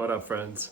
What up, friends?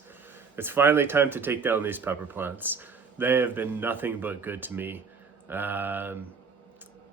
It's finally time to take down these pepper plants. They have been nothing but good to me.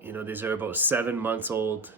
These are about 7 months old.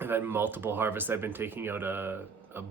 I've had multiple harvests. I've been taking out a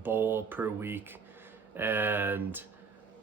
bowl per week, and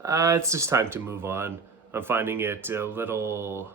it's just time to move on. I'm finding it a little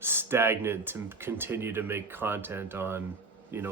stagnant to continue to make content on,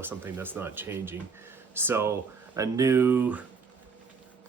something that's not changing. So a new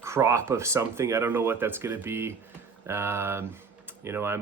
crop of something, I don't know what that's going to be. I'm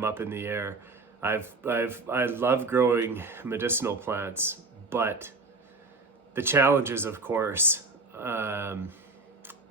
up in the air. I love growing medicinal plants, but the challenges, of course, I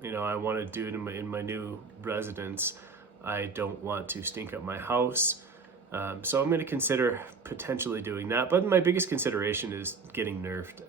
want to do it in my new residence. I don't want to stink up my house. So I'm going to consider potentially doing that. But my biggest consideration is getting nerfed.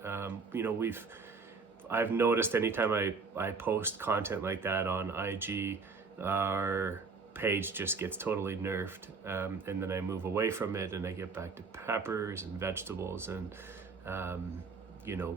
I've noticed anytime I post content like that on IG, our page just gets totally nerfed. And then I move away from it and I get back to peppers and vegetables and,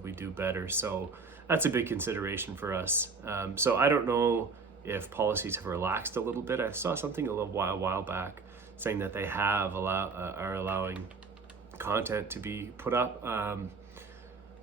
we do better. So that's a big consideration for us. So I don't know if policies have relaxed a little bit. I saw something a while back saying that they are allowing content to be put up.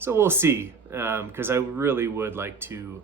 So we'll see, because I really would like to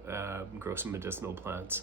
grow some medicinal plants,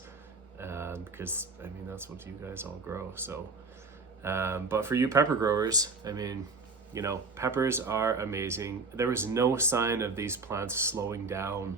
because that's what you guys all grow. So, but for you pepper growers, peppers are amazing. There was no sign of these plants slowing down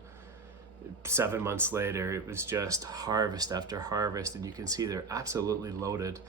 7 months later. It was just harvest after harvest, and you can see they're absolutely loaded.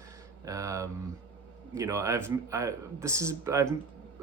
I've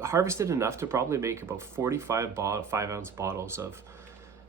harvested enough to probably make about 45 5-ounce bottles of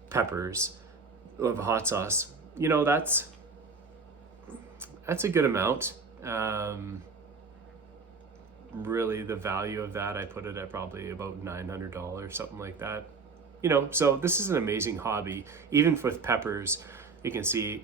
peppers of hot sauce. That's a good amount. Really, the value of that, I put it at probably about $900, something like that. So this is an amazing hobby. Even with peppers, you can see,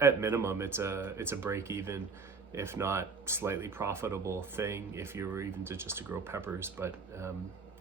at minimum, it's a break even, if not slightly profitable thing, if you were even to grow peppers. But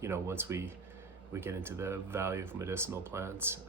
once we get into the value of medicinal plants,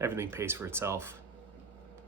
everything pays for itself.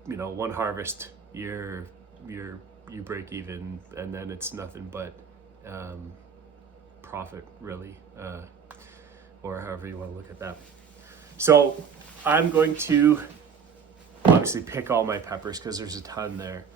One harvest, you break even, and then it's nothing but profit, really, or however you want to look at that. So I'm going to obviously pick all my peppers because there's a ton there.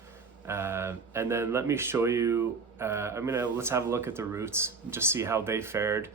And then let me show you, let's have a look at the roots and just see how they fared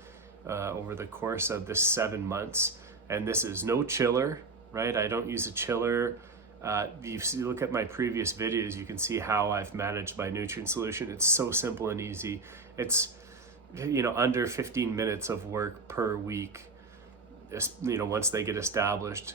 over the course of this 7 months. And this is no chiller, right? I don't use a chiller. You look at my previous videos, you can see how I've managed my nutrient solution. It's so simple and easy. It's, under 15 minutes of work per week, once they get established.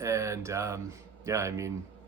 And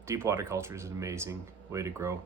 deep water culture is an amazing way to grow.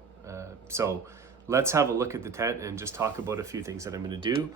So let's have a look at the tent and just talk about a few things that I'm going to do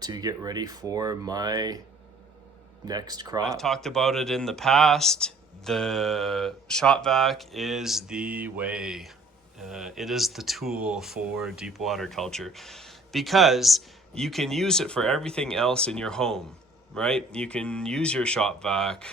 to get ready for my next crop. I've talked about it in the past. The shop vac is the way. It is the tool for deep water culture, because you can use it for everything else in your home, right? You can use your shop vac.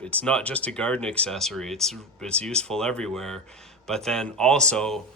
It's not just a garden accessory. It's useful everywhere. But then also,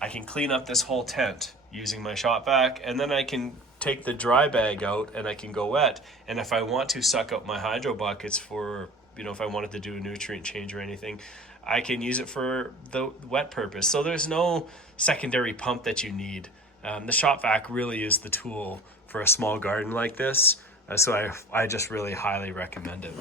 I can clean up this whole tent using my shop vac, and then I can take the dry bag out and I can go wet. And if I want to suck up my hydro buckets for, if I wanted to do a nutrient change or anything, I can use it for the wet purpose. So there's no secondary pump that you need. The shop vac really is the tool for a small garden like this. So I just really highly recommend it.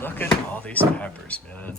Look at all these peppers, man.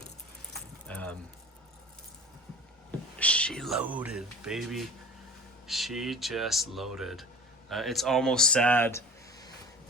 She loaded, baby. She just loaded. It's almost sad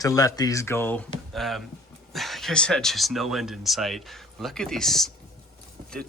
to let these go. Like I said, just no end in sight. Look at these.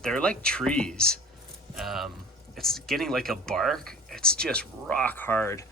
They're like trees. It's getting like a bark. It's just rock hard.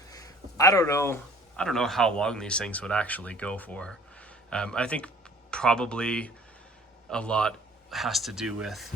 I don't know how long these things would actually go for. I think probably a lot has to do with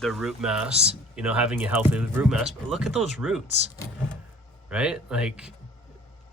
the root mass, having a healthy root mass. But look at those roots, right? Like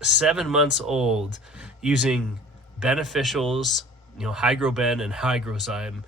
7 months old, using beneficials, Hygroben and Hygrozyme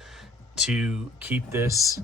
to keep this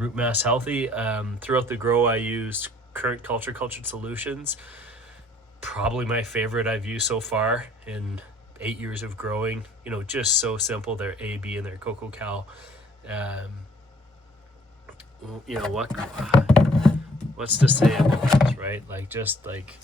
root mass healthy. Throughout the grow, I used Current Cultured Solutions. Probably my favorite I've used so far in 8 years of growing. You know, just so simple. They're AB and they're Coco Cal. You know what's to say about this, right? Like, just like,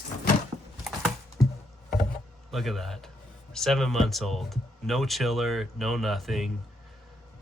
look at that. 7 months old, no chiller, no nothing.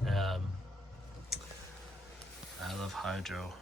I love hydro.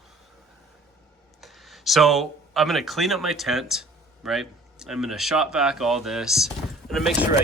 So I'm gonna clean up my tent, right? I'm gonna shop vac all this. I'm gonna make sure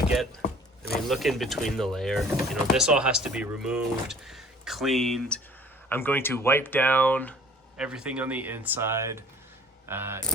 look in between the layer. You know, this all has to be removed, cleaned. I'm going to wipe down everything on the inside,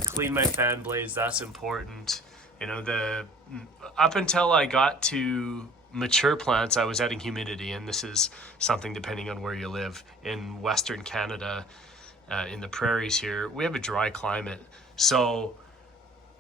clean my fan blades. That's important. You know, up until I got to mature plants, I was adding humidity, and this is something depending on where you live. In Western Canada, in the prairies here, we have a dry climate, so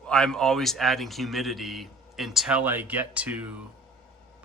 I'm always adding humidity until I get to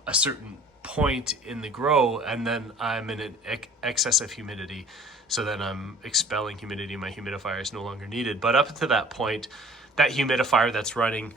a certain point in the grow, and then I'm in an excess of humidity, so then I'm expelling humidity. My humidifier is no longer needed. But up to that point, that humidifier that's running,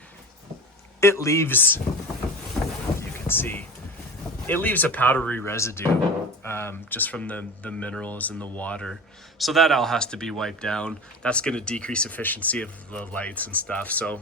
it leaves, you can see, it leaves a powdery residue just from the minerals in the water. So that all has to be wiped down. That's going to decrease efficiency of the lights and stuff. So,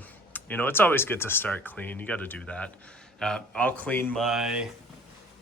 you know, it's always good to start clean. You got to do that. I'll clean my,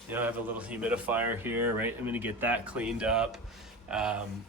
you know, I have a little humidifier here, right? I'm going to get that cleaned up. I'm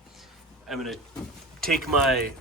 going to take my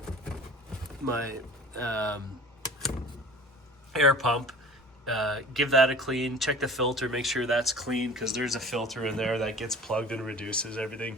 air pump, give that a clean, check the filter, make sure that's clean, because there's a filter in there that gets plugged and reduces everything.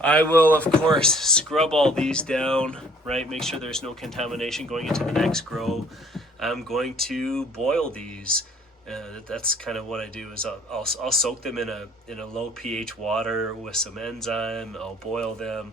I will, of course, scrub all these down, right? Make sure there's no contamination going into the next grow. I'm going to boil these. That's kind of what I do. Is I'll soak them in a low pH water with some enzyme. I'll boil them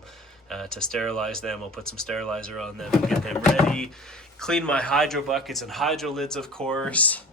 to sterilize them. I'll put some sterilizer on them and get them ready. Clean my hydro buckets and hydro lids, of course.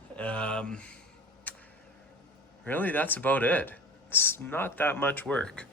Really, that's about it. It's not that much work.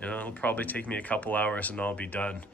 You know, it'll probably take me a couple hours and I'll be done.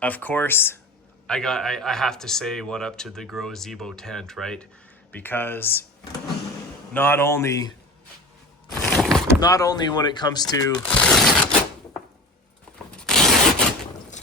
Of course, I have to say what up to the Grow Zibo tent, right? Because not only when it comes to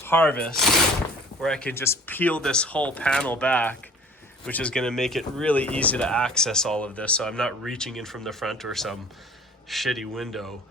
harvest, where I can just peel this whole panel back, which is going to make it really easy to access all of this, so I'm not reaching in from the front or some shitty window.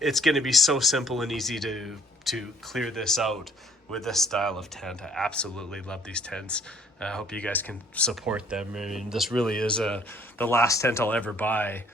It's going to be so simple and easy to clear this out with this style of tent. I absolutely love these tents. I hope you guys can support them. I mean, this really is the last tent I'll ever buy.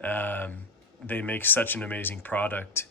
They make such an amazing product.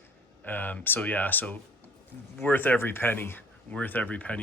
So worth every penny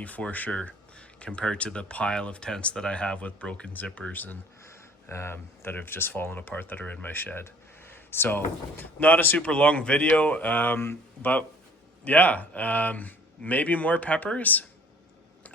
for sure, compared to the pile of tents that I have with broken zippers and that have just fallen apart that are in my shed. So not a super long video, but yeah, maybe more peppers.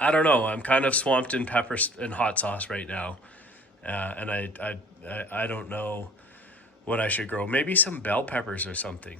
I don't know. I'm kind of swamped in peppers and hot sauce right now, and I don't know what I should grow. Maybe some bell peppers or something.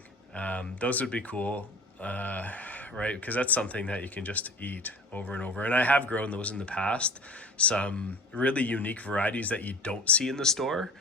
Those would be cool, right? Because that's something that you can just eat over and over. And I have grown those in the past. Some really unique varieties that you don't see in the store.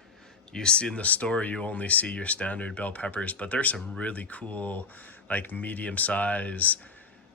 You see in the store, you only see your standard bell peppers, but there's some really cool, like medium size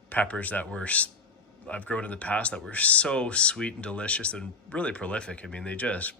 peppers that I've grown in the past that were so sweet and delicious and really prolific. I mean, they just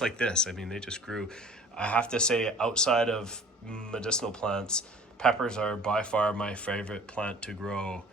like this. I mean, they just grew. I have to say, outside of medicinal plants, peppers are by far my favorite plant to grow,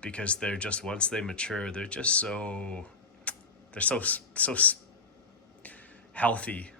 because they're just, once they mature, they're so healthy,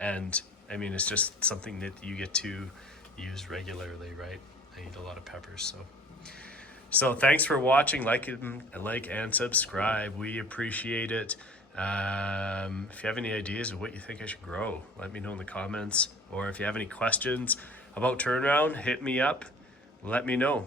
and I mean, it's just something that you get to use regularly, right? I eat a lot of peppers, so thanks for watching. Like and subscribe. We appreciate it. If you have any ideas of what you think I should grow, let me know in the comments, or if you have any questions about turnaround, hit me up, let me know.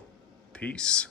Peace.